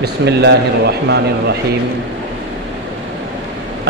بسم اللہ الرحمن الرحیم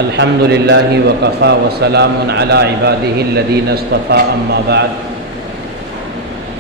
الحمد للہ وکفی وسلام علی عبادہ الذین اصطفی اما بعد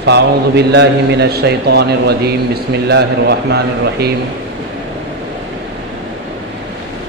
فاعوذ باللہ من الشیطان الرجیم بسم اللہ الرحمن الرحیم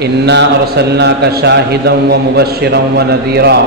انا ارسلناک شاہدا ومبشرا ونذیرا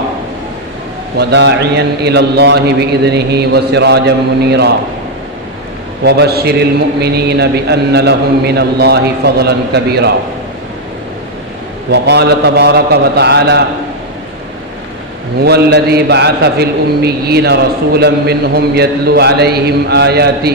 وداعیا الی اللہ بإذنہ وسراجا منیرا وبشر المؤمنین بأن لهم من اللہ فضلا کبیرا وقال تبارک وتعالی هو الذی بعث فی الأمیین رسولا منهم یتلو علیہم آیاته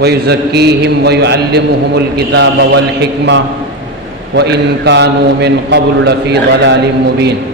ویزکیہم ویعلمهم الکتاب والحکمہ وإن كانوا من قبل لفی ضلال مبین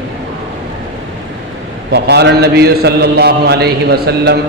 وقال النبی صلی اللہ علیہ وسلم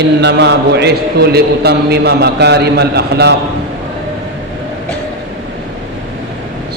انما بعثت لأتمم مکارم الاخلاق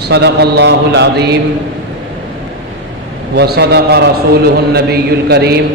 صدق اللہ العظیم وصدق رسولہ النبی الکریم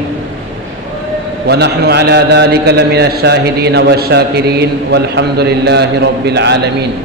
ونحن على ذلك لمن الشاہدین والشاکرین والحمد للہ رب العالمین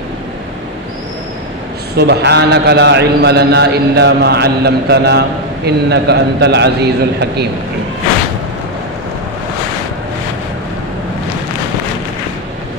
سبحانک لا علم لنا الا ما علمتنا انک انت العزیز الحکیم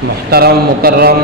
محترم مکرم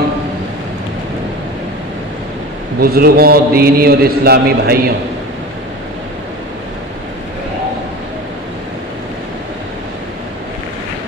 بزرگوں، دینی اور اسلامی بھائیوں،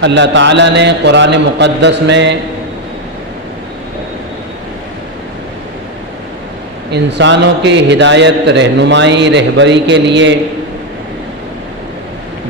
اللہ تعالیٰ نے قرآن مقدس میں انسانوں کی ہدایت، رہنمائی، رہبری کے لیے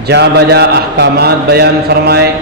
جا بجا احکامات بیان فرمائے،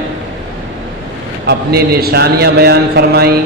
اپنی نشانیاں بیان فرمائیں،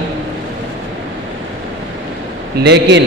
لیکن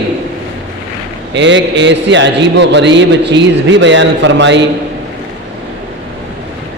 ایک ایسی عجیب و غریب چیز بھی بیان فرمائی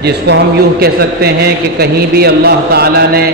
جس کو ہم یوں کہہ سکتے ہیں کہ کہیں بھی اللہ تعالیٰ نے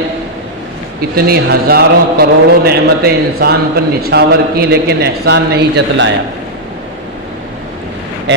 اتنی ہزاروں کروڑوں نعمتیں انسان پر نچھاور کی لیکن احسان نہیں جتلایا۔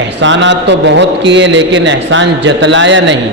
احسانات تو بہت کیے لیکن احسان جتلایا نہیں۔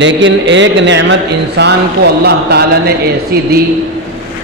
لیکن ایک نعمت انسان کو اللہ تعالیٰ نے ایسی دی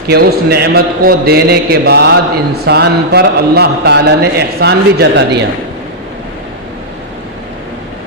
کہ اس نعمت کو دینے کے بعد انسان پر اللہ تعالیٰ نے احسان بھی جتا دیا۔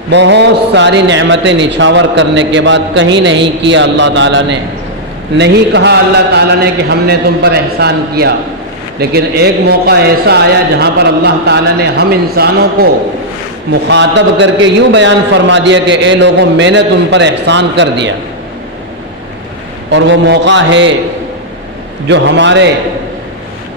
بہت ساری نعمتیں نچھاور کرنے کے بعد کہیں نہیں کیا اللہ تعالیٰ نے، نہیں کہا اللہ تعالیٰ نے کہ ہم نے تم پر احسان کیا، لیکن ایک موقع ایسا آیا جہاں پر اللہ تعالیٰ نے ہم انسانوں کو مخاطب کر کے یوں بیان فرما دیا کہ اے لوگوں، میں نے تم پر احسان کر دیا۔ اور وہ موقع ہے جو ہمارے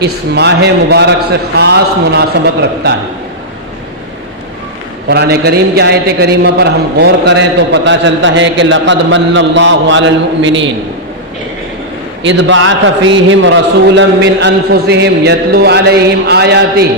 اس ماہ مبارک سے خاص مناسبت رکھتا ہے۔ قرآن کریم کی آیت کریمہ پر ہم غور کریں تو پتہ چلتا ہے کہ لقد من اللہ علی المؤمنین اذ بعث فیہم رسولا من انفسہم یتلو علیہم آیاتہ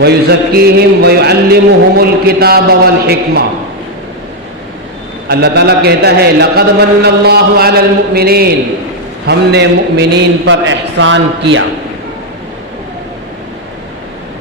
وَيُزَكِّيهِمْ وَيُعَلِّمُهُمُ الْكِتَابَ وَالْحِكْمَةَ۔ اللہ تعالیٰ کہتا ہے لَقَدْ مَنَّ اللَّهُ عَلَى الْمُؤْمِنِينَ، ہم نے مؤمنین پر احسان کیا۔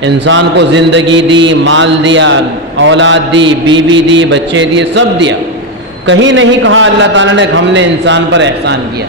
انسان کو زندگی دی، مال دیا، اولاد دی، بیوی دی، بچے دیے، سب دیا۔ کہیں نہیں کہا اللہ تعالیٰ نے کہ ہم نے انسان پر احسان کیا،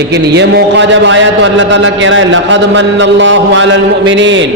لیکن یہ موقع جب آیا تو اللہ تعالیٰ کہہ رہا ہے لَقَدْ مَنَّ اللَّهُ عَلَى الْمُؤْمِنِينَ،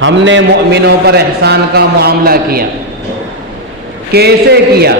ہم نے مؤمنوں پر احسان کا معاملہ کیا۔ کیسے کیا؟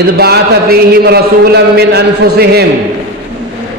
اذ بعث فیہم رسولا من انفسہم،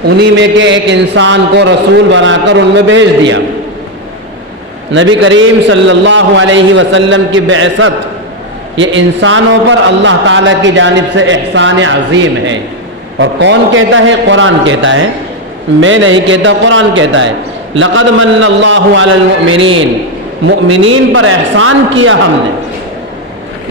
انہی میں کے ایک انسان کو رسول بنا کر ان میں بھیج دیا۔ نبی کریم صلی اللہ علیہ وسلم کی بعثت یہ انسانوں پر اللہ تعالیٰ کی جانب سے احسان عظیم ہے۔ اور کون کہتا ہے؟ قرآن کہتا ہے، میں نہیں کہتا، قرآن کہتا ہے لقد من اللہ علی المؤمنین، مؤمنین پر احسان کیا ہم نے۔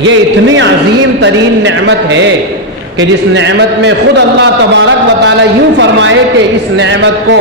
یہ اتنی عظیم ترین نعمت ہے کہ جس نعمت میں خود اللہ تبارک و تعالیٰ یوں فرمائے کہ اس نعمت کو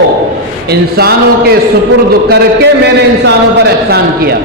انسانوں کے سپرد کر کے میں نے انسانوں پر احسان کیا۔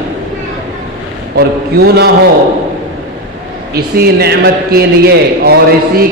اور کیوں نہ ہو، اسی نعمت کے لیے اور اسی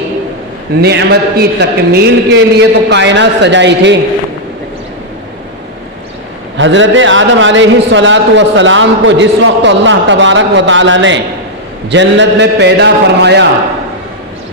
نعمت کی تکمیل کے لیے تو کائنات سجائی تھی۔ حضرت آدم علیہ السلام کو جس وقت اللہ تبارک و تعالیٰ نے جنت میں پیدا فرمایا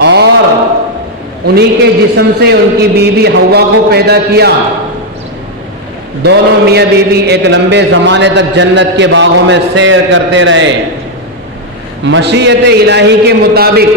اور انہی کے جسم سے ان کی بیوی حوا کو پیدا کیا. دونوں میاں بیوی ایک لمبے زمانے تک جنت کے باغوں میں سیر کرتے رہے. مشیت الہی کے مطابق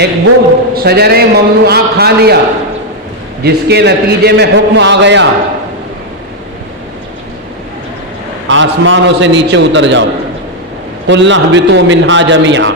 ایک بت شجر ممنوعہ کھا لیا، جس کے نتیجے میں حکم آ گیا آسمانوں سے نیچے اتر جاؤ. قُلْنَا اهْبِطُوا مِنْهَا جَمِيعًا،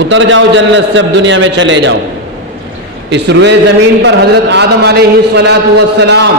اتر جاؤ جنت سے، اب دنیا میں چلے جاؤ. اس روئے زمین پر حضرت آدم علیہ السلام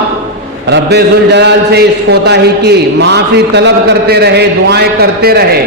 رب ذوالجلال سے اس کوتاہی کی معافی طلب کرتے رہے، دعائیں کرتے رہے.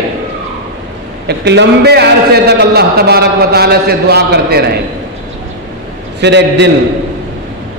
ایک لمبے عرصے تک اللہ تبارک و تعالی سے دعا کرتے رہے. پھر ایک دن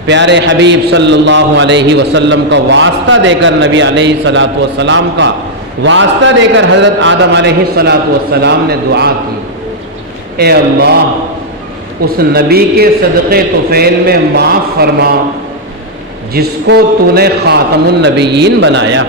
پیارے حبیب صلی اللہ علیہ وسلم کا واسطہ دے کر، نبی علیہ الصلوۃ والسلام کا واسطہ دے کر حضرت آدم علیہ الصلوۃ والسلام نے دعا کی، اے اللہ اس نبی کے صدقے طفیل میں معاف فرما جس کو تو نے خاتم النبیین بنایا،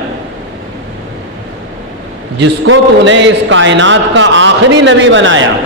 جس کو تو نے اس کائنات کا آخری نبی بنایا.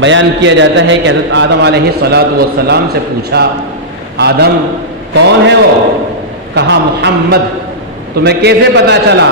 بیان کیا جاتا ہے کہ حضرت آدم علیہ الصلوۃ والسلام سے پوچھا، آدم کون ہے وہ؟ کہا محمد. تمہیں کیسے پتا چلا؟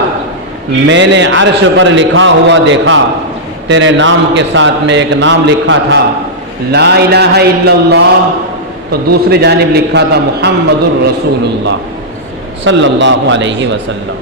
میں نے عرش پر لکھا ہوا دیکھا، تیرے نام کے ساتھ میں ایک نام لکھا تھا لا الہ الا اللہ، تو دوسری جانب لکھا تھا محمد الرسول اللہ صلی اللہ علیہ وسلم.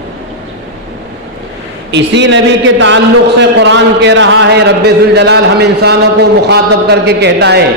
اسی نبی کے تعلق سے قرآن کہہ رہا ہے، رب ذوالجلال ہم انسانوں کو مخاطب کر کے کہتا ہے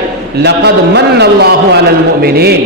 لقد من اللہ علی المؤمنین.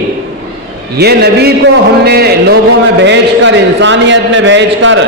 یہ نبی کو ہم نے لوگوں میں بھیج کر، انسانیت میں بھیج کر،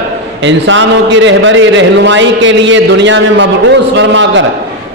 انسانوں کی رہبری رہنمائی کے لیے دنیا میں مبعوث فرما کر،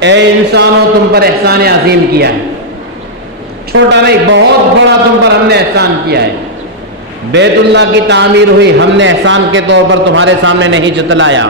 اے انسانوں تم پر احسان عظیم کیا ہے. چھوٹا نہیں، بہت بڑا تم پر ہم نے احسان کیا ہے. بیت اللہ کی تعمیر ہوئی، ہم نے احسان کے طور پر تمہارے سامنے نہیں جتلایا.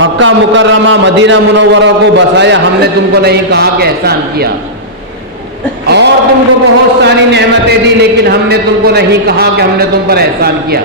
مکہ مکرمہ مدینہ منورہ کو بسایا، ہم نے تم کو نہیں کہا کہ احسان کیا. اور تم کو بہت ساری نعمتیں دی، لیکن ہم نے تم کو نہیں کہا کہ ہم نے تم پر احسان کیا.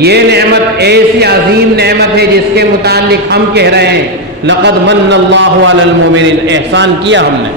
یہ نعمت ایسی عظیم نعمت ہے جس کے متعلق ہم کہہ رہے ہیں لقد من اللہ علی المؤمنین، احسان کیا ہم نے.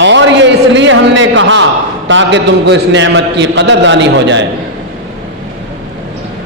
اور یہ اس لیے ہم نے کہا تاکہ تم کو اس نعمت کی قدردانی ہو جائے.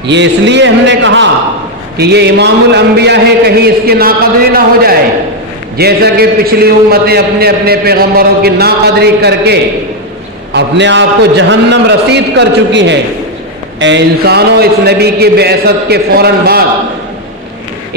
یہ اس لیے ہم نے کہا کہ یہ امام الانبیاء ہے، کہیں اس کی ناقدری نہ ہو جائے، جیسا کہ پچھلی امتیں اپنے اپنے پیغمبروں کی ناقدری کر کے اپنے آپ کو جہنم رسید کر چکی ہے. اے انسانوں، اس نبی کی بعثت کے فوراً بعد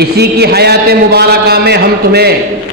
اسی کی حیات مبارکہ میں ہم تمہیں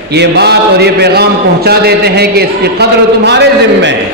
یہ بات اور یہ پیغام پہنچا دیتے ہیں کہ اس کی قدر تمہارے ذمہ ہے،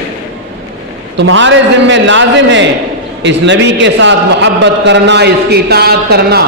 تمہارے ذمہ لازم ہے اس نبی کے ساتھ محبت کرنا، اس کی اطاعت کرنا،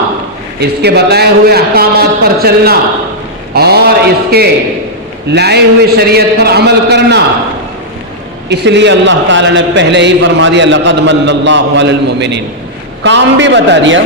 اس کے بتائے ہوئے احکامات پر چلنا اور اس کے لائے ہوئے شریعت پر عمل کرنا. اس لیے اللہ تعالیٰ نے پہلے ہی فرما دیا لقد من اللہ علی المؤمنین. کام بھی بتا دیا،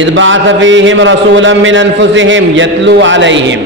اذ بعث فیہم رسولا من انفسہم یتلو علیہم.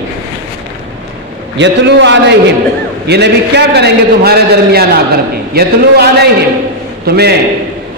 یتلو علیہم، یہ نبی کیا کریں گے تمہارے درمیان آ کر کے؟ یتلو علیہم، تمہیں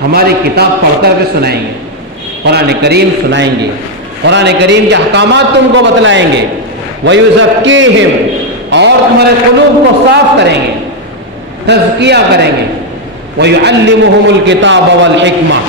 ہماری کتاب پڑھ کر کے سنائیں گے، قرآن کریم سنائیں گے، قرآن کریم کے احکامات تم کو بتلائیں گے. وَيُزَكِّيهِمْ، اور تمہارے قلوب کو صاف کریں گے، تزکیہ کریں گے. وَيُعَلِّمُهُمُ الْكِتَابَ وَالْحِكْمَةَ،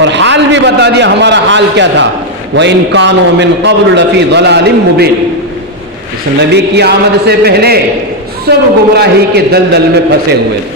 اور حال بھی بتا دیا ہمارا حال کیا تھا. وَإِن كَانُوا مِن قَبْلُ لَفِي ضَلَالٍ مُبِينٍ، اس نبی کی آمد سے پہلے سب گمراہی کے دلدل میں پھنسے ہوئے تھے.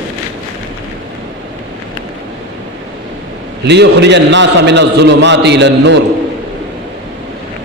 لِيُخْرِجَ النَّاسَ مِنَ الظُّلُمَاتِ إِلَى النُّورِ،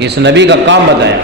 اس نبی کا کام بتایا.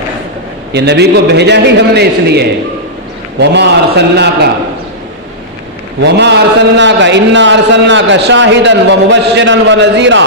یہ نبی کو بھیجا ہی ہم نے اس لیے ہے. وَمَا أَرْسَلْنَاكَ إِنَّا أَرْسَلْنَاكَ شَاهِدًا وَمُبَشِّرًا وَنَذِيرًا.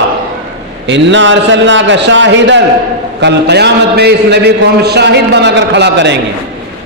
إِنَّا أَرْسَلْنَاكَ شَاهِدًا، کل قیامت میں اس نبی کو ہم شاہد بنا کر کھڑا کریں گے،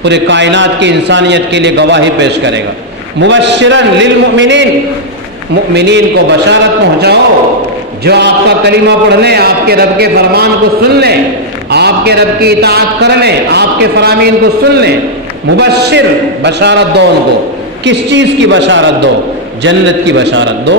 پورے کائنات کی انسانیت کے لیے گواہی پیش کرے گا. مبشراً للمؤمنین، مؤمنین کو بشارت پہنچاؤ جو آپ کا کلمہ پڑھ لیں، آپ کے رب کے فرمان کو سن لیں، آپ کے رب کی اطاعت کر لیں، آپ کے فرامین کو سن لیں. مبشر، بشارت دو ان کو. کس چیز کی بشارت دو؟ جنت کی بشارت دو.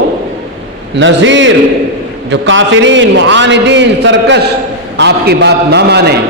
نذیر، جو کافرین، معاندین، سرکش آپ کی بات نہ مانیں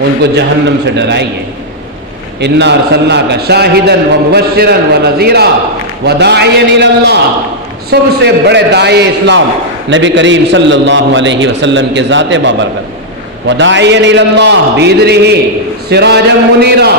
ان کو جہنم سے ڈرائیے. انا ارسلناک شاہدا ومبشرا ونذیرا وداعیا الی اللہ، سب سے بڑے داعی اسلام نبی کریم صلی اللہ علیہ وسلم کے ذات بابرکت، وداعیا الی اللہ باذنہ سراجا منیرا،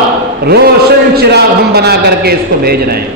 روشن چراغ ہم بنا کر کے اس کو بھیج رہے ہیں۔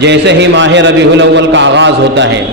جیسے ہی ماہ ربیع الاول کا آغاز ہوتا ہے،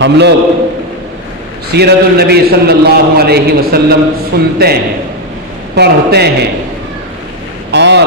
ہم لوگ سیرت النبی صلی اللہ علیہ وسلم سنتے ہیں، پڑھتے ہیں، اور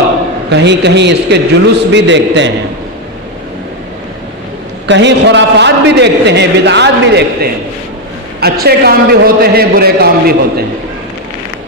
کہیں کہیں اس کے جلوس بھی دیکھتے ہیں، کہیں خرافات بھی دیکھتے ہیں، بدعات بھی دیکھتے ہیں، اچھے کام بھی ہوتے ہیں، برے کام بھی ہوتے ہیں،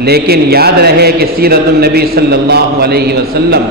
لیکن یاد رہے کہ سیرت النبی صلی اللہ علیہ وسلم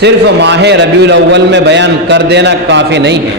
صرف ماہ ربیع الاول میں بیان کر دینا کافی نہیں ہے۔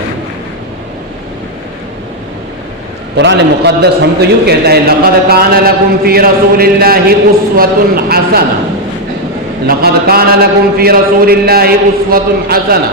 قرآن مقدس ہم کو یوں کہتا ہے لقد کان لکم فی رسول اللہ اسوۃ حسنہ، لقد کان لکم فی رسول اللہ اسوۃ حسنہ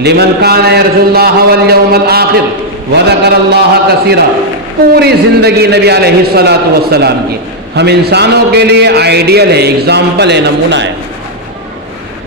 لمن کان یرجو اللہ والیوم الآخر وذکر اللہ کثیرا۔ پوری زندگی نبی علیہ الصلوۃ والسلام کی ہم انسانوں کے لیے آئیڈیل ہے، اگزامپل ہے، نمونہ ہے،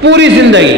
پوری زندگی۔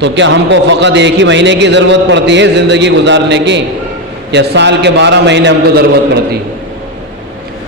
تو کیا ہم کو فقط ایک ہی مہینے کی ضرورت پڑتی ہے زندگی گزارنے کی، یا سال کے 12 مہینے ہم کو ضرورت پڑتی ہے؟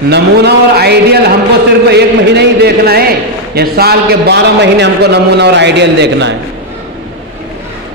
نمونہ اور آئیڈیل ہم کو صرف ایک مہینے ہی دیکھنا ہے، یا سال کے 12 مہینے ہم کو نمونہ اور آئیڈیل دیکھنا ہے؟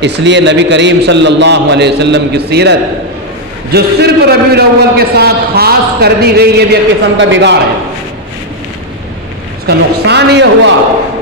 اس لیے نبی کریم صلی اللہ علیہ وسلم کی سیرت جو صرف ربیع الاول کے ساتھ خاص کر دی گئی، یہ بھی ایک قسم کا بگاڑ ہے۔ اس کا نقصان یہ ہوا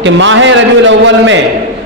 کہ ماہ ربیع الاول میں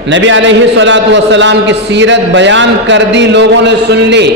نبی علیہ الصلوۃ والسلام کی سیرت بیان کر دی، لوگوں نے سن لی،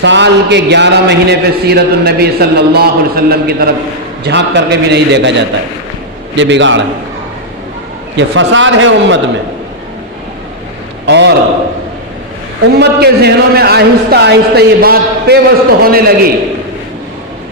سال کے 11 مہینے پہ سیرت النبی صلی اللہ علیہ وسلم کی طرف جھانک کر کے بھی نہیں دیکھا جاتا ہے۔ یہ بگاڑ ہے، یہ فساد ہے امت میں، اور امت کے ذہنوں میں آہستہ آہستہ یہ بات پیوست ہونے لگی،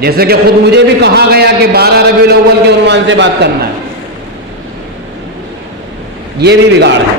جیسے کہ خود مجھے بھی کہا گیا کہ 12 ربیع الاول کے عنوان سے بات کرنا ہے۔ یہ بھی بگاڑ ہے،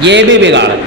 یہ بھی بگاڑ ہے۔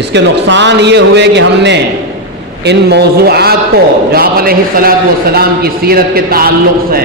اس کے نقصان یہ ہوئے کہ ہم نے ان موضوعات کو جو آپ علیہ الصلوۃ والسلام کی سیرت کے تعلق سے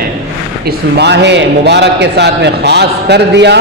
اس ماہ مبارک کے ساتھ میں خاص کر دیا،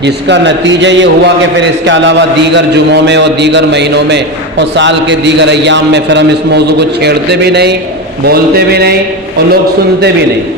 جس کا نتیجہ یہ ہوا کہ پھر اس کے علاوہ دیگر جمعوں میں اور دیگر مہینوں میں اور سال کے دیگر ایام میں پھر ہم اس موضوع کو چھیڑتے بھی نہیں، بولتے بھی نہیں، اور لوگ سنتے بھی نہیں۔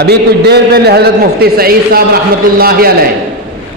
ابھی کچھ دیر پہلے حضرت مفتی سعید صاحب رحمۃ اللہ علیہ،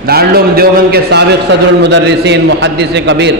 دارالعلوم دیوبند کے سابق صدر المدرسین، محدث کبیر،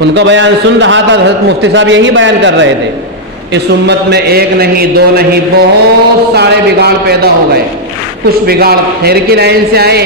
ان کا بیان سن رہا تھا۔ حضرت مفتی صاحب یہی بیان کر رہے تھے، اس امت میں ایک نہیں، دو نہیں، بہت سارے بگاڑ پیدا ہو گئے۔ کچھ بگاڑ خیر کی لائن سے آئے،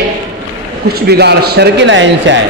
کچھ بگاڑ شر کی لائن سے آئے۔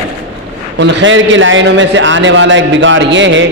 ان خیر کی لائنوں میں سے آنے والا ایک بگاڑ یہ ہے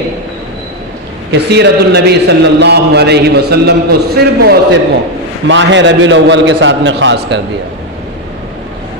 کہ سیرت النبی صلی اللہ علیہ وسلم کو صرف اور صرف ماہ ربیع الاول کے ساتھ میں خاص کر دیا،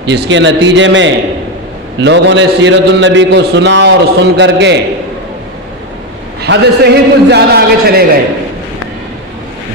جس کے نتیجے میں لوگوں نے سیرت النبی کو سنا اور سن کر کے حد سے ہی کچھ زیادہ آگے چلے گئے،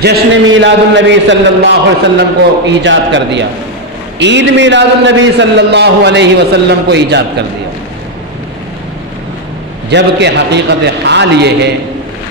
جشن میلاد النبی صلی اللہ علیہ وسلم کو ایجاد کر دیا، عید میلاد النبی صلی اللہ علیہ وسلم کو ایجاد کر دیا، جبکہ حقیقت حال یہ ہے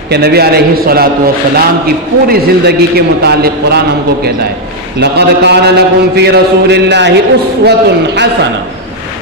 کہ نبی علیہ الصلوۃ والسلام کی پوری زندگی کے متعلق قرآن ہم کو کہتا ہے لقد کان لکم فی رسول اللہ اسوۃ حسنہ۔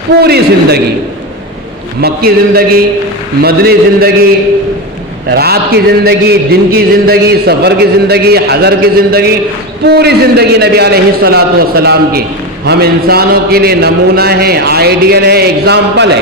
پوری زندگی، مکی زندگی، مدنی زندگی، رات کی زندگی، دن کی زندگی، سفر کی زندگی، حضر کی زندگی، پوری زندگی نبی علیہ الصلوۃ والسلام کی ہم انسانوں کے لیے نمونہ ہے، آئیڈیل ہے، اگزامپل ہے،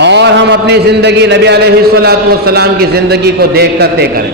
اور ہم اپنی زندگی نبی علیہ الصلوۃ والسلام کی زندگی کو دیکھ کر طے کریں۔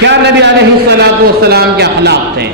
کیا نبی علیہ الصلوۃ والسلام کے اخلاق تھے؟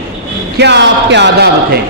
کیا آپ کے آداب تھے؟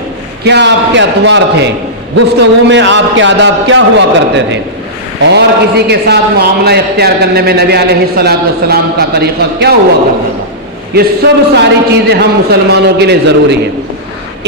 کیا آپ کے اطوار تھے؟ گفتگو میں آپ کے آداب کیا ہوا کرتے تھے؟ اور کسی کے ساتھ معاملہ اختیار کرنے میں نبی علیہ الصلوۃ والسلام کا طریقہ کیا ہوا کرتا تھا؟ یہ سب ساری چیزیں ہم مسلمانوں کے لیے ضروری ہیں،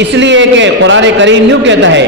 اس لیے کہ قرآن کریم یوں کہتا ہے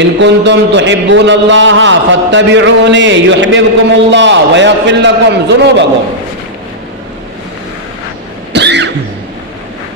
ان کنتم تحبون اللہ فاتبعونی یحببکم اللہ ویغفر لکم ذنوبکم۔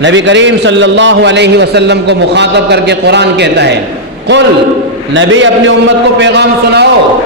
نبی کریم صلی اللہ علیہ وسلم کو مخاطب کر کے قرآن کہتا ہے قل، نبی اپنی امت کو پیغام سناؤ،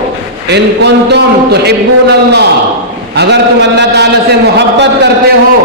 ان کنتم تحبون اللہ، اگر تم اللہ تعالی سے محبت کرتے ہو،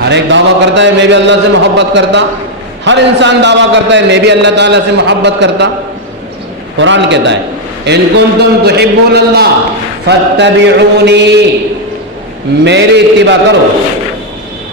ہر ہر ایک دعویٰ کرتا ہے میں بھی اللہ سے محبت کرتا، ہر انسان دعویٰ کرتا ہے میں بھی اللہ تعالیٰ سے محبت کرتا۔ قرآن کہتا ہے ان کنتم تحبون اللہ فاتبعونی، میری اتباع کرو۔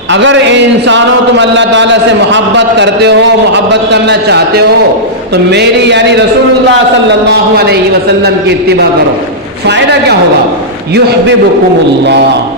اگر انسانوں تم اللہ تعالیٰ سے محبت کرتے ہو، محبت کرنا چاہتے ہو تو میری یعنی رسول اللہ صلی اللہ علیہ وسلم کی اتباع کرو۔ فائدہ کیا ہوگا؟ یحببکم اللہ،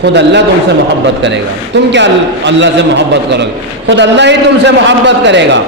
خود اللہ تم سے محبت کرے گا۔ تم کیا اللہ سے محبت کرو گے، خود اللہ ہی تم سے محبت کرے گا۔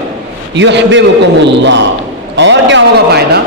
یحببکم اللہ، اور کیا ہوگا فائدہ؟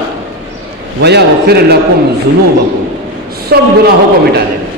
ویغفر لکم ذنوبکم، سب گناہوں کو مٹا دے گا۔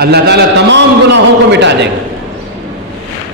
اللہ تعالیٰ تمام گناہوں کو مٹا دے گا۔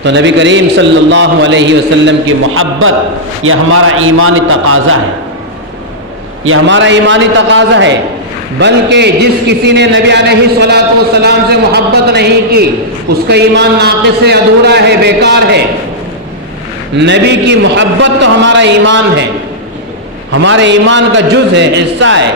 تو نبی کریم صلی اللہ علیہ وسلم کی محبت یہ ہمارا ایمانی تقاضا ہے، یہ ہمارا ایمانی تقاضا ہے۔ بلکہ جس کسی نے نبی علیہ الصلوۃ والسلام سے محبت نہیں کی اس کا ایمان ناقص ہے، ادھورا ہے، بیکار ہے۔ نبی کی محبت تو ہمارا ایمان ہے، ہمارے ایمان کا جز ہے، حصہ ہے۔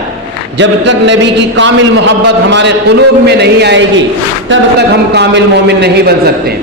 جب تک نبی کی کامل محبت ہمارے قلوب میں نہیں آئے گی تب تک ہم کامل مومن نہیں بن سکتے۔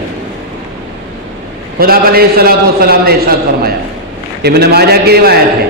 خدا علیہ الصلوۃ والسلام نے ارشاد فرمایا، ابن ماجہ کی روایت ہے،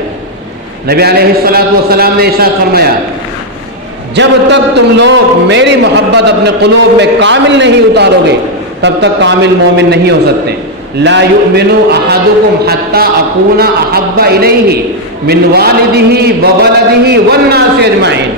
نبی علیہ الصلوۃ والسلام نے ارشاد فرمایا جب تک تم لوگ میری محبت اپنے قلوب میں کامل نہیں اتارو گے تب تک کامل مومن نہیں ہو سکتے۔ لا یؤمن احدکم حتی اکون احب الیہ من والدہ وولدہ والناس اجمعین،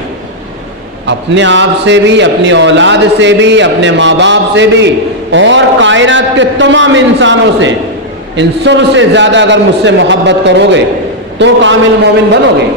اپنے آپ سے بھی، اپنی اولاد سے بھی، اپنے ماں باپ سے بھی اور کائنات کے تمام انسانوں سے، ان سب سے زیادہ اگر مجھ سے محبت کرو گے تو کامل مومن بنو گے۔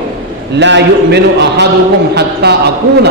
لا یؤمن احدکم حتی اکون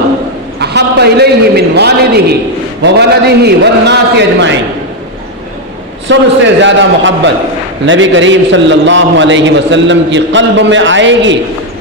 احب الیہ من والدہ وولدہ والناس اجمعین، سب سے زیادہ محبت نبی کریم صلی اللہ علیہ وسلم کی قلب میں آئے گی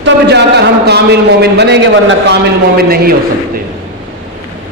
تب جا کر ہم کامل مومن بنیں گے، ورنہ کامل مومن نہیں ہو سکتے۔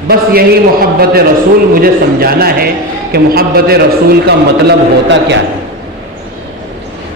بس یہی محبت رسول مجھے سمجھانا ہے کہ محبت رسول کا مطلب ہوتا کیا ہے۔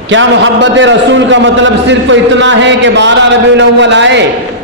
کیا محبت رسول کا مطلب صرف اتنا ہے کہ 12 ربیع الاول آئے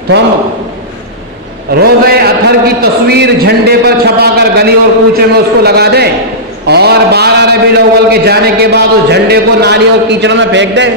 تو ہم روزہ اطہر کی تصویر جھنڈے پر چھپا کر گلی اور کوچے میں اس کو لگا دیں اور 12 ربیع الاول کے جانے کے بعد اس جھنڈے کو نالی اور کیچڑ میں پھینک دیں؟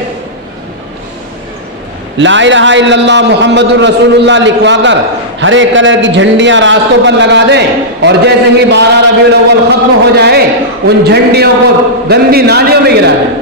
لا الہ الا اللہ محمد الرسول اللہ لکھوا کر ہر ایک کلر کی جھنڈیاں راستوں پر لگا دیں اور جیسے ہی 12 ربیع الاول ختم ہو جائے ان جھنڈیوں کو گندی نالیوں میں گرا دیں؟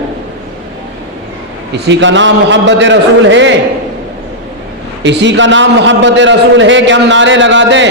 اسی کا نام محبت رسول ہے، اسی کا نام محبت رسول ہے کہ ہم نعرے لگا دیں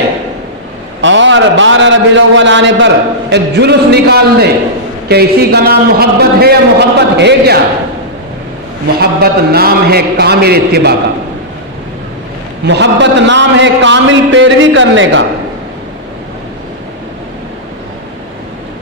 اور 12 ربیع الاول آنے پر ایک جلوس نکال دیں کہ اسی کا نام محبت ہے یا محبت ہے کیا؟ محبت نام ہے کامل اتباع کا، محبت نام ہے کامل پیروی کرنے کا۔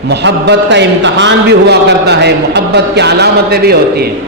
محبت کا امتحان بھی ہوا کرتا ہے، محبت کی علامتیں بھی ہوتی ہیں۔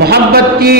محبت کی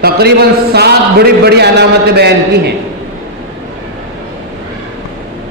تقریباً 7 بڑی بڑی علامتیں بیان کی ہیں۔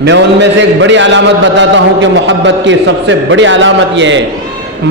میں ان میں سے ایک بڑی علامت بتاتا ہوں کہ محبت کی سب سے بڑی علامت یہ ہے،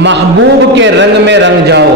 محبوب کے رنگ میں رنگ جاؤ،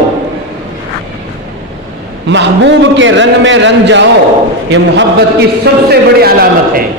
محبوب کے رنگ میں رنگ جاؤ، یہ محبت کی سب سے بڑی علامت ہے۔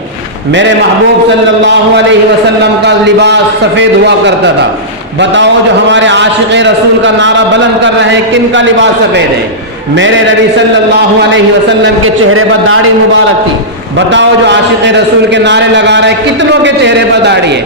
میرے محبوب صلی اللہ علیہ وسلم کا لباس سفید ہوا کرتا تھا۔ بتاؤ جو ہمارے عاشق رسول کا نعرہ بلند کر رہے ہیں کن کا لباس سفید ہے؟ میرے نبی صلی اللہ علیہ وسلم کے چہرے پر داڑھی مبارک تھی۔ بتاؤ جو عاشق رسول کے نعرے لگا رہے ہیں کتنوں کے چہرے پر داڑھی ہے؟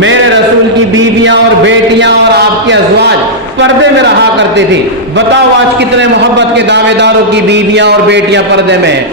میرے رسول کی بیویاں اور بیٹیاں اور آپ کے ازواج پردے میں رہا کرتے تھے۔ بتاؤ آج کتنے محبت کے دعوے داروں کی بیویاں اور بیٹیاں پردے میں ہیں۔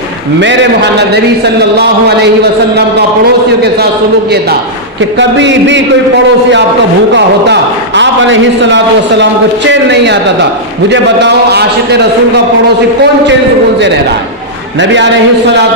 میرے محمد نبی صلی اللہ علیہ وسلم کا پڑوسیوں کے ساتھ سلوک یہ تھا کہ کبھی بھی کوئی پڑوسی آپ کا بھوکا ہوتا آپ علیہ الصلوۃ والسلام کو چین نہیں آتا تھا۔ مجھے بتاؤ عاشق رسول کا پڑوسی کون چین سکون سے رہ رہا ہے؟ نبی علیہ الصلوۃ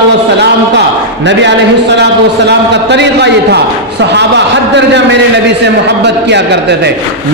والسلام کا طریقہ یہ تھا، صحابہ حد درجہ میرے نبی سے محبت کیا کرتے تھے،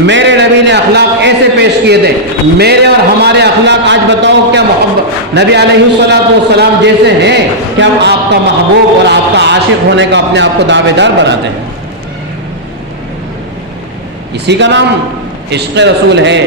میرے نبی نے اخلاق ایسے پیش کیے تھے۔ میرے اور ہمارے اخلاق آج بتاؤ کیا محبت نبی علیہ الصلوۃ والسلام جیسے ہیں کہ ہم آپ کا محبوب اور آپ کا عاشق ہونے کا اپنے آپ کو دعوے دار بناتے ہیں؟ اسی کا نام عشق رسول ہے۔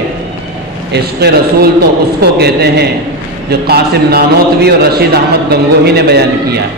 عشق رسول تو اس کو کہتے ہیں جو قاسم نانوتوی اور رشید احمد گنگوہی نے بیان کیا ہے،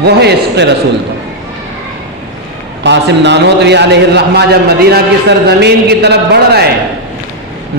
وہ ہے عشق رسول۔ تو قاسم نانوتوی علیہ الرحمہ جب مدینہ کی سرزمین کی طرف بڑھ رہے ہیں،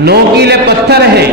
نوکیلے پتھر ہیں،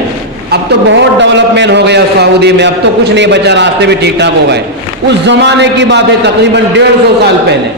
اب تو بہت ڈیولپمنٹ ہو گیا سعودی میں، اب تو کچھ نہیں بچا، راستے بھی ٹھیک ٹھاک ہو گئے۔ اس زمانے کی بات ہے، تقریباً 150 سال پہلے،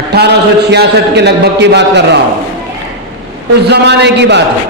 1866 کے لگ بھگ کی بات کر رہا ہوں، اس زمانے کی بات ہے،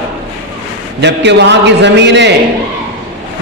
جبکہ وہاں کی زمینیں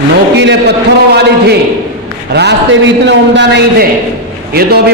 نوکیلے پتھروں والی تھی، راستے بھی اتنے عمدہ نہیں تھے۔ یہ تو ابھی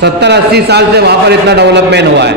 70-80 سال سے وہاں پر اتنا ڈیولپمنٹ ہوا ہے،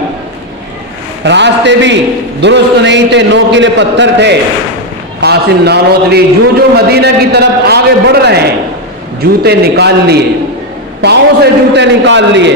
راستے بھی درست نہیں تھے، نوکیلے پتھر تھے۔ قاسم نانوتوی جو مدینہ کی طرف آگے بڑھ رہے ہیں، جوتے نکال لیے، پاؤں سے جوتے نکال لیے۔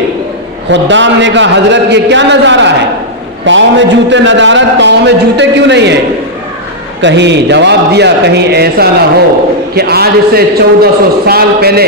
خدام نے کہا حضرت یہ کیا نظارہ ہے، پاؤں میں جوتے ندارت، پاؤں میں جوتے کیوں نہیں ہیں؟ کہیں جواب دیا کہیں ایسا نہ ہو کہ آج سے 1400 سال پہلے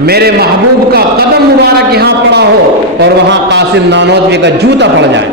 میرے محبوب کا قدم مبارک یہاں پڑا ہو اور وہاں قاسم نانوتوی کا جوتا پڑ جائے۔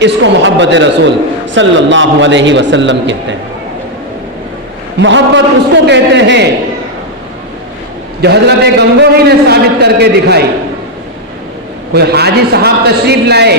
اس کو محبت رسول صلی اللہ علیہ وسلم کہتے ہیں۔ محبت اس کو کہتے ہیں جو حضرت گنگوہی نے ثابت کر کے دکھائی۔ کوئی حاجی صاحب تشریف لائے،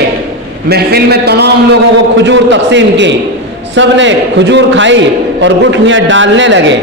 محفل میں تمام لوگوں کو کھجور تقسیم کی، سب نے کھجور کھائی اور گٹھلیاں ڈالنے لگے۔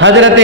حضرت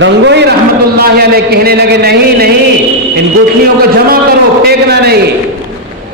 گنگوہی رحمت اللہ علیہ کہنے لگے نہیں نہیں، ان گٹھلیوں کو جمع کرو، پھینکنا نہیں،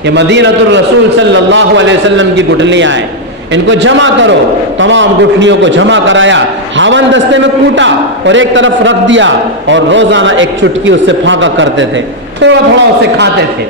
یہ مدینہ الرسول صلی اللہ علیہ وسلم کی گٹھلیاں ہیں، ان کو جمع کرو۔ تمام گٹھلیوں کو جمع کرایا، ہاون دستے میں کوٹا اور ایک طرف رکھ دیا، اور روزانہ ایک چٹکی اس سے پھانکا کرتے تھے، تھوڑا تھوڑا اسے کھاتے تھے۔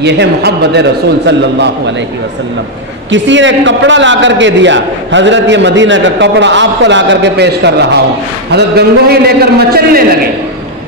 یہ ہے محبت رسول صلی اللہ علیہ وسلم۔ کسی نے کپڑا لا کر کے دیا، حضرت یہ مدینہ کا کپڑا آپ کو لا کر کے پیش کر رہا ہوں۔ حضرت گنگوہی لے کر مچلنے لگے،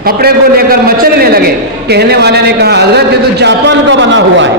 کپڑے کو لے کر مچلنے لگے۔ کہنے والے نے کہا حضرت یہ تو جاپان کا بنا ہوا ہے،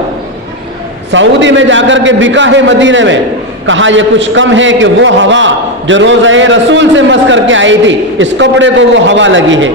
سعودی میں جا کر کے بکا ہے مدینے میں۔ کہا یہ کچھ کم ہے کہ وہ ہوا جو روضہ رسول سے مس کر کے آئی تھی، اس کپڑے کو وہ ہوا لگی ہے۔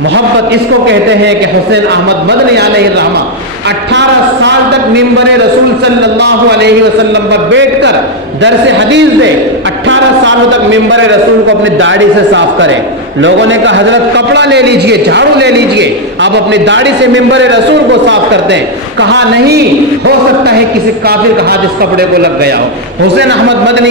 محبت اس کو کہتے ہیں کہ حسین احمد مدنی علیہ الرحمہ 18 سال تک ممبر رسول صلی اللہ علیہ وسلم پر بیٹھ کر درس حدیث دے، 18 سالوں تک ممبر رسول کو اپنی داڑھی سے صاف کرے۔ لوگوں نے کہا حضرت کپڑا لے لیجئے، جھاڑو لے لیجئے، آپ اپنی داڑھی سے ممبر رسول کو صاف کرتے ہیں۔ کہا نہیں، ہو سکتا ہے کسی کافر کا ہاتھ اس کپڑے کو لگ گیا ہو۔ حسین احمد مدنی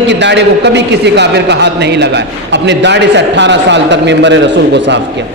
کی داڑھی کو کبھی کسی کافر کا ہاتھ نہیں لگا ہے، اپنی داڑھی سے 18 سال تک ممبر رسول کو صاف کیا۔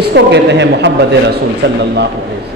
اس کو کہتے ہیں محبت رسول صلی اللہ علیہ وسلم۔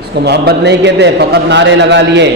اس کو محبت نہیں کہتے فقط نعرے لگا لیے،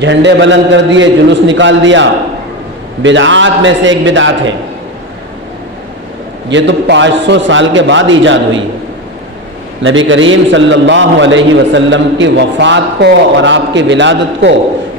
جھنڈے بلند کر دیے، جلوس نکال دیا۔ بدعات میں سے ایک بدعت ہے، یہ تو 500 سال کے بعد ایجاد ہوئی ہے۔ نبی کریم صلی اللہ علیہ وسلم کی وفات کو اور آپ کی ولادت کو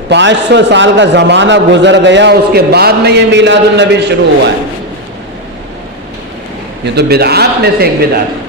500 سال کا زمانہ گزر گیا، اس کے بعد میں یہ میلاد النبی شروع ہوا ہے۔ یہ تو بدعات میں سے ایک بدعت ہے۔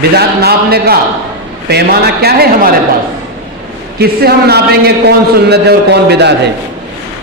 بدعت ناپنے کا پیمانہ کیا ہے ہمارے پاس؟ کس سے ہم ناپیں گے کون سنت ہے اور کون بدعت ہے؟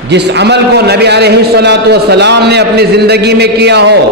جس عمل کو نبی علیہ الصلوۃ والسلام نے اپنی زندگی میں کیا ہو،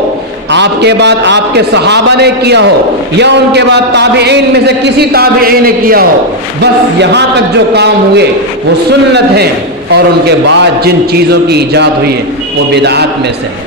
آپ کے بعد آپ کے صحابہ نے کیا ہو، یا ان کے بعد تابعین میں سے کسی تابعین نے کیا ہو، بس یہاں تک جو کام ہوئے وہ سنت ہیں، اور ان کے بعد جن چیزوں کی ایجاد ہوئی ہے وہ بدعات میں سے ہے۔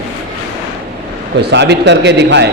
کوئی ثابت کر کے دکھائے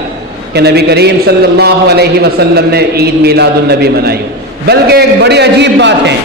کہ نبی کریم صلی اللہ علیہ وسلم نے عید میلاد النبی منائی ہو۔ بلکہ ایک بڑی عجیب بات ہے،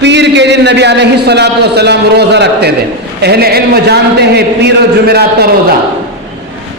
پیر کے دن نبی علیہ الصلوۃ والسلام روزہ رکھتے تھے۔ اہل علم جانتے ہیں پیر و جمعرات کا روزہ،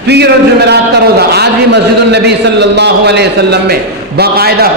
پیر و جمعرات کا روزہ آج بھی مسجد النبی صلی اللہ علیہ وسلم میں باقاعدہ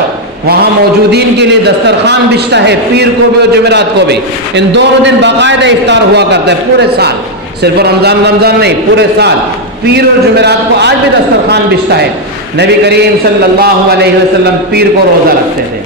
وہاں موجودین کے لیے دسترخوان بچھتا ہے، پیر کو بھی اور جمعرات کو بھی۔ ان دونوں دن باقاعدہ افطار ہوا کرتا ہے پورے سال، صرف رمضان نہیں، پورے سال پیر اور جمعرات کو آج بھی دسترخوان بچھتا ہے۔ نبی کریم صلی اللہ علیہ وسلم پیر کو روزہ رکھتے تھے،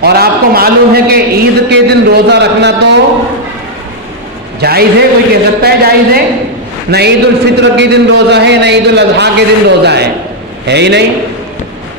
اور آپ کو معلوم ہے کہ عید کے دن روزہ رکھنا تو جائز ہے؟ کوئی کہہ سکتا ہے جائز ہے؟ نہ عید الفطر کے دن روزہ ہے، نہ عید الاضحیٰ کے دن روزہ ہے ہی نہیں۔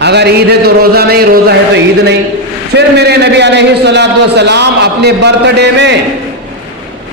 اگر عید ہے تو روزہ نہیں، روزہ ہے تو عید نہیں۔ پھر میرے نبی علیہ الصلوۃ والسلام اپنے برتھ ڈے میں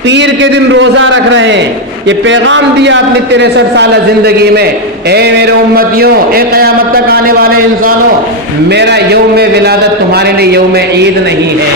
پیر کے دن روزہ رکھ رہے ہیں۔ یہ پیغام دیا اپنی 63 سالہ زندگی میں، اے میرے امتیوں، اے قیامت تک آنے والے انسانوں، میرا یوم ولادت تمہارے لیے یوم عید نہیں ہے،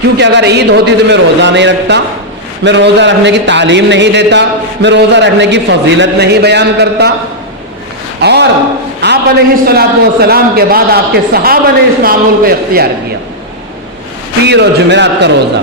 کیونکہ اگر عید ہوتی تو میں روزہ نہیں رکھتا، میں روزہ رکھنے کی تعلیم نہیں دیتا، میں روزہ رکھنے کی فضیلت نہیں بیان کرتا۔ اور آپ علیہ الصلوۃ والسلام کے بعد آپ کے صحابہ نے اس معمول کو اختیار کیا، پیر و جمعرات کا روزہ۔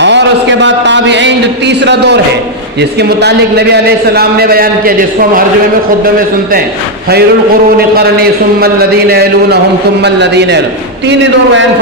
اور اس کے بعد تابعین جو تیسرا دور ہے، جس کے متعلق نبی علیہ السلام نے بیان کیا، جس کو ہم ہر جمعے میں خطبے میں سنتے ہیں، خیر القرون قرنی ثم الذین یلونہم ثم الذین یلونہم، تین ہی دور بیان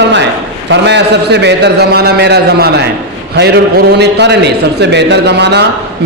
فرمایا سب سے بہتر زمانہ میرا زمانہ ہے، خیر القرون قرنی، سب سے بہتر زمانہ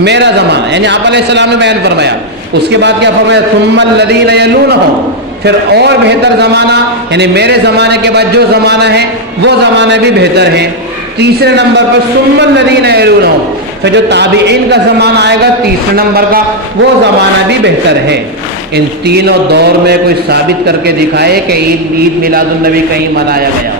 میرا زمانہ، یعنی آپ علیہ السلام نے بیان فرمایا۔ اس کے بعد کیا فرمایا؟ ثم الذین یلونہم، پھر اور بہتر زمانہ، یعنی میرے زمانے کے بعد جو زمانہ ہے وہ زمانہ بھی بہتر ہے۔ تیسرے نمبر پر ثم الذین یلونہم، پھر جو تابعین کا زمانہ آئے گا تیسرے نمبر کا، وہ زمانہ بھی بہتر ہے۔ ان تینوں دور میں کوئی ثابت کر کے دکھائے کہ عید میلاد النبی کہیں منایا گیا ہو؟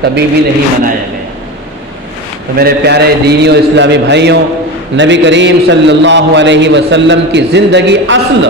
کبھی بھی نہیں منایا گیا۔ تو میرے پیارے دینی اور اسلامی بھائیوں، نبی کریم صلی اللہ علیہ وسلم کی زندگی اصل،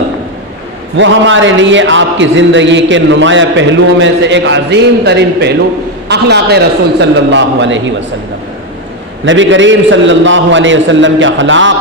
وہ ہمارے لیے آپ کی زندگی کے نمایاں پہلوؤں میں سے ایک عظیم ترین پہلو اخلاق رسول صلی اللہ علیہ وسلم۔ نبی کریم صلی اللہ علیہ وسلم کے اخلاق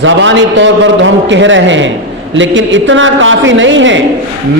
زبانی طور پر تو ہم کہہ رہے ہیں، لیکن اتنا کافی نہیں ہے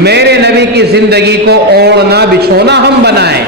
میرے نبی کی زندگی کو اوڑھنا بچھونا ہم بنائیں،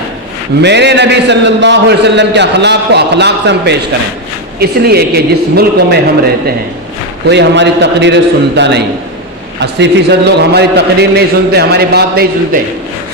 میرے نبی صلی اللہ علیہ وسلم کے اخلاق کو اخلاق سے ہم پیش کریں۔ اس لیے کہ جس ملک میں ہم رہتے ہیں کوئی ہماری تقریریں سنتا نہیں، 80% لوگ ہماری تقریر نہیں سنتے، ہماری بات نہیں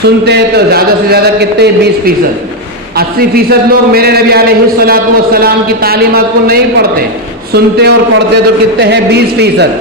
سنتے ہیں تو زیادہ سے زیادہ کتنے؟ 20%۔ 80% لوگ میرے نبی علیہ الصلوۃ والسلام کی تعلیمات کو نہیں پڑھتے، سنتے اور پڑھتے تو کتنے ہیں؟ 20%۔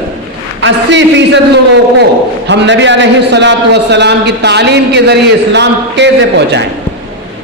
80% لوگوں کو ہم نبی علیہ الصلوۃ والسلام کی تعلیم کے ذریعے اسلام کیسے پہنچائیں؟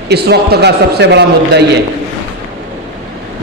اس وقت کا سب سے بڑا مدعا یہ ہے،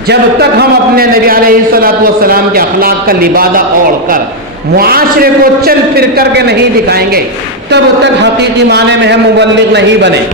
جب تک ہم اپنے نبی علیہ الصلوۃ والسلام کے اخلاق کا لبادہ اوڑھ کر معاشرے کو چل پھر کر کے نہیں دکھائیں گے، تب تک حقیقی معنی میں ہم مبلغ نہیں بنے۔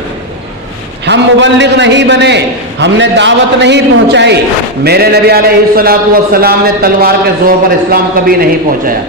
ہم مبلغ نہیں بنے، ہم نے دعوت نہیں پہنچائی۔ میرے نبی علیہ الصلوۃ والسلام نے تلوار کے زور پر اسلام کبھی نہیں پہنچایا،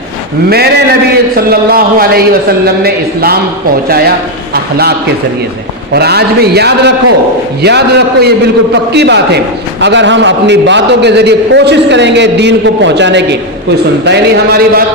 میرے نبی صلی اللہ علیہ وسلم نے اسلام پہنچایا اخلاق کے ذریعے سے۔ اور آج بھی یاد رکھو یہ بالکل پکی بات ہے، اگر ہم اپنی باتوں کے ذریعے کوشش کریں گے دین کو پہنچانے کی، کوئی سنتا ہی نہیں ہماری بات،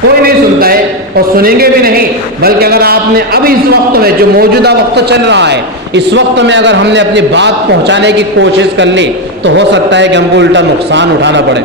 کوئی نہیں سنتا ہے اور سنیں گے بھی نہیں۔ بلکہ اگر آپ نے اب اس وقت میں جو موجودہ وقت چل رہا ہے، اس وقت میں اگر ہم نے اپنی بات پہنچانے کی کوشش کر لی تو ہو سکتا ہے کہ ہم کو الٹا نقصان اٹھانا پڑے۔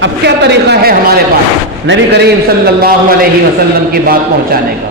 اب کیا طریقہ ہے ہمارے پاس نبی کریم صلی اللہ علیہ وسلم کی بات پہنچانے کا؟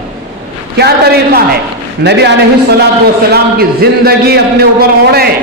کیا طریقہ ہے؟ نبی علیہ الصلوۃ والسلام کی زندگی اپنے اوپر اوڑھیں،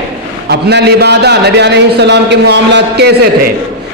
اپنا لبادہ، نبی علیہ السلام کے معاملات کیسے تھے،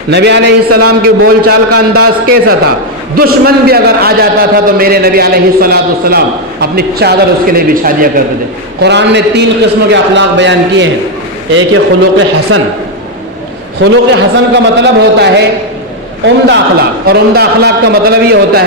نبی علیہ السلام کے بول چال کا انداز کیسا تھا۔ دشمن بھی اگر آ جاتا تھا تو میرے نبی علیہ الصلوۃ والسلام اپنی چادر اس کے لیے بچھا دیا کرتے تھے۔ قرآن نے 3 قسم کے اخلاق بیان کیے ہیں۔ ایک ہے خلق حسن۔ خلق حسن کا مطلب ہوتا ہے عمدہ اخلاق، اور عمدہ اخلاق کا مطلب یہ ہوتا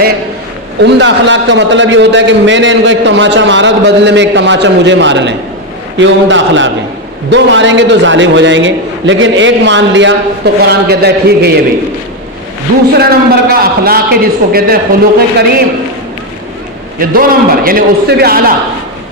ہے کہ میں نے ان کو ایک تماچا مارا تو بدلے میں ایک تماچا مجھے مار لیں، یہ عمدہ اخلاق ہے۔ 2 ماریں گے تو ظالم ہو جائیں گے، لیکن 1 مان لیا تو قرآن کہتا ہے ٹھیک ہے یہ بھی۔ دوسرے نمبر کا اخلاق ہے جس کو کہتے ہیں خلق کریم، یہ 2 نمبر یعنی اس سے بھی اعلیٰ۔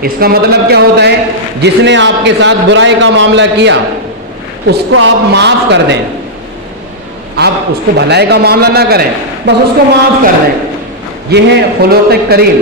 اس کا مطلب کیا ہوتا ہے؟ جس نے آپ کے ساتھ برائی کا معاملہ کیا اس کو آپ معاف کر دیں، آپ اس کو بھلائی کا معاملہ نہ کریں، بس اس کو معاف کر دیں، یہ ہے خلق کریم۔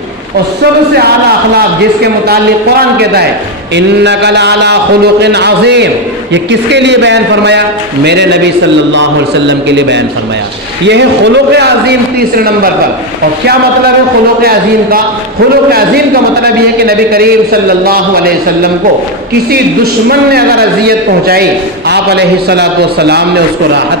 اور سب سے اعلیٰ اخلاق جس کے متعلق قرآن کہتا ہے انک لعلی خلق عظیم، یہ کس کے لیے بیان فرمایا؟ میرے نبی صلی اللہ علیہ وسلم کے لیے بیان فرمایا۔ یہ ہے خلق عظیم تیسرے نمبر پر۔ اور کیا مطلب ہے خلق عظیم کا؟ خلق عظیم کا مطلب یہ ہے کہ نبی کریم صلی اللہ علیہ وسلم کو کسی دشمن نے اگر اذیت پہنچائی، آپ علیہ الصلوۃ والسلام نے اس کو راحت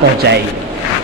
پہنچائی۔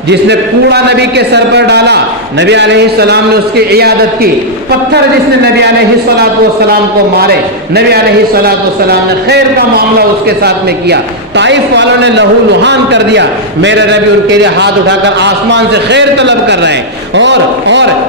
جس نے کوڑا نبی کے سر پر ڈالا، نبی علیہ السلام نے اس کی عیادت کی۔ پتھر جس نے نبی علیہ الصلوۃ والسلام کو مارے، نبی علیہ الصلوۃ والسلام نے خیر کا معاملہ اس کے ساتھ میں کیا۔ طائف والوں نے لہو لہان کر دیا، میرے نبی ان کے لیے ہاتھ اٹھا کر آسمان سے خیر طلب کر رہے ہیں۔ اور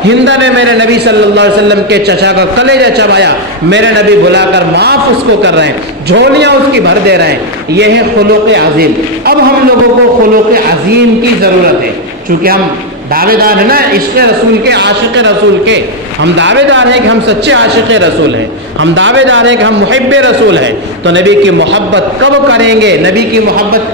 ہندا نے میرے نبی صلی اللہ علیہ وسلم کے چچا کا کلیجہ چبایا، میرے نبی بلا کر معاف اس کو کر رہے ہیں، جھولیاں اس کی بھر دے رہے ہیں۔ یہ ہے خلق عظیم۔ اب ہم لوگوں کو خلق عظیم کی ضرورت ہے، چونکہ ہم دعوے دار ہیں نا عشق رسول کے، عاشق رسول کے۔ ہم دعوے دار ہیں کہ ہم سچے عاشق رسول ہیں، ہم دعوے دار ہیں کہ ہم محب رسول ہیں، تو نبی کی محبت کب کریں گے؟ نبی کی محبت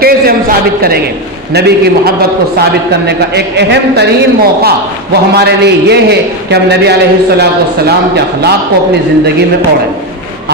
کیسے ہم ثابت کریں گے؟ نبی کی محبت کو ثابت کرنے کا ایک اہم ترین موقع وہ ہمارے لیے یہ ہے کہ ہم نبی علیہ السلام کے اخلاق کو اپنی زندگی میں اوڑھیں۔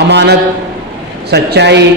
امانت، سچائی،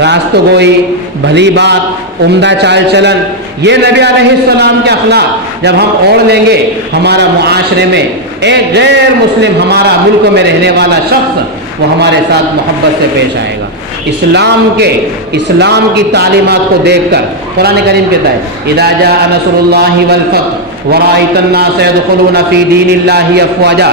راست گوئی، بھلی بات، عمدہ چال چلن، یہ نبی علیہ السلام کے اخلاق جب ہم اوڑھ لیں گے، ہمارا معاشرے میں ایک غیر مسلم ہمارا ملک میں رہنے والا شخص وہ ہمارے ساتھ محبت سے پیش آئے گا۔ اسلام کی تعلیمات کو دیکھ کر قرآن کریم کہتا ہے اذا جاء نصر اللہ والفتح ورأیت الناس يدخلون فی دین اللہ افواجا،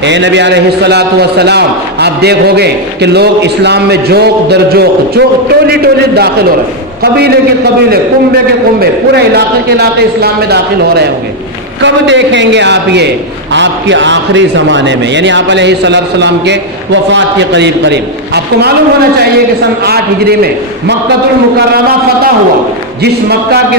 اے نبی علیہ السلام آپ دیکھو گے کہ لوگ اسلام میں جوک در جوک ٹولی ٹولی داخل ہو رہے ہیں، قبیلے کے قبیلے، کنبے کے کنبے، پورے علاقے کے علاقے اسلام میں داخل ہو رہے ہوں گے۔ کب دیکھیں گے آپ؟ یہ آپ کے آخری زمانے میں، یعنی آپ علیہ السلام کے وفات کے قریب قریب۔ آپ کو معلوم ہونا چاہیے کہ سن 8 ہجری میں مکہ المکرمہ فتح ہوا، جس مکہ کی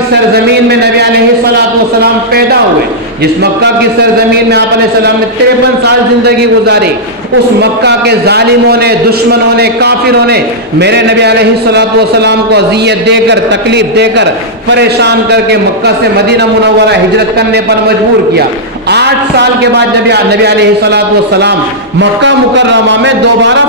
سرزمین میں نبی علیہ السلام پیدا ہوئے، جس مکہ کی سرزمین میں آپ علیہ السلام نے 53 سال زندگی گزاری، اس مکہ کے ظالموں نے، دشمنوں نے، کافروں نے میرے نبی علیہ السلام کو اذیت دے کر، تکلیف دے کر، پریشان کر کے مکہ سے مدینہ منورہ ہجرت کرنے پر مجبور کیا۔ 8 سال کے بعد جب نبی علیہ السلام مکہ مکرمہ میں دوبارہ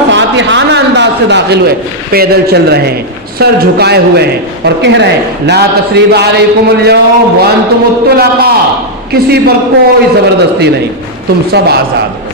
فاتحانہ انداز سے داخل ہوئے، پیدل چل رہے ہیں، سر جھکائے ہوئے ہیں اور کہہ رہے ہیں لا تثریب علیکم اليوم وانتم الطلقاء، کسی پر کوئی زبردستی نہیں، تم سب آزاد ہو۔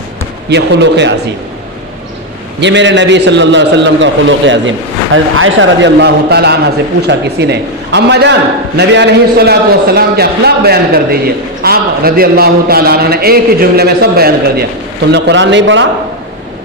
یہ خلق عظیم، یہ میرے نبی صلی اللہ علیہ وسلم کا خلق عظیم۔ حضرت عائشہ رضی اللہ تعالی عنہ سے پوچھا کسی نے، اما جان نبی علیہ السلام کے اخلاق بیان کر دیجئے۔ آپ رضی اللہ تعالی عنہ نے ایک ہی جملے میں سب بیان کر دیا۔ تم نے قرآن نہیں پڑھا؟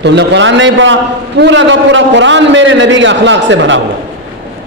تم نے قرآن نہیں پڑھا؟ پورا کا پورا قرآن میرے نبی کے اخلاق سے بھرا ہوا،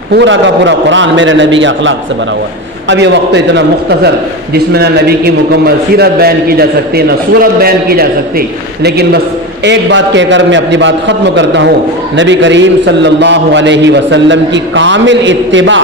پورا کا پورا قرآن میرے نبی کے اخلاق سے بھرا ہوا۔ اب یہ وقت اتنا مختصر جس میں نہ نبی کی مکمل سیرت بیان کی جا سکتی، نہ صورت بیان کی جا سکتی، لیکن بس ایک بات کہہ کر میں اپنی بات ختم کرتا ہوں۔ نبی کریم صلی اللہ علیہ وسلم کی کامل اتباع،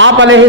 آپ علیہ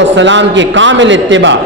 السلام کی کامل اتباع،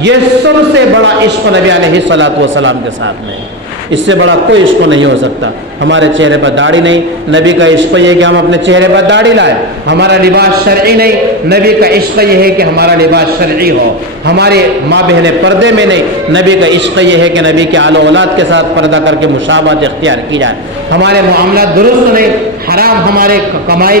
یہ سب سے بڑا عشق نبی علیہ السلام کے ساتھ میں ہے۔ اس سے بڑا کوئی عشق نہیں ہو سکتا۔ ہمارے چہرے پر داڑھی نہیں، نبی کا عشق یہ کہ ہم اپنے چہرے پر داڑھی لائیں۔ ہمارا لباس شرعی نہیں، نبی کا عشق یہ ہے کہ ہمارا لباس شرعی ہو۔ ہمارے ماں بہنیں پردے میں نہیں، نبی کا عشق یہ ہے کہ نبی کے آل و اولاد کے ساتھ پردہ کر کے مشابہت اختیار کی جائے۔ ہمارے معاملات درست نہیں، حرام ہمارے کمائی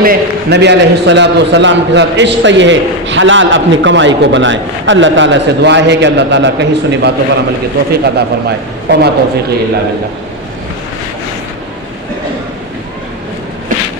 میں، نبی علیہ السلام کے ساتھ عشق یہ ہے حلال اپنی کمائی کو بنائے۔ اللہ تعالیٰ سے دعا ہے کہ اللہ تعالیٰ کہیں سنی باتوں پر عمل کی توفیق عطا فرمائے۔ وما توفیقی الا باللہ۔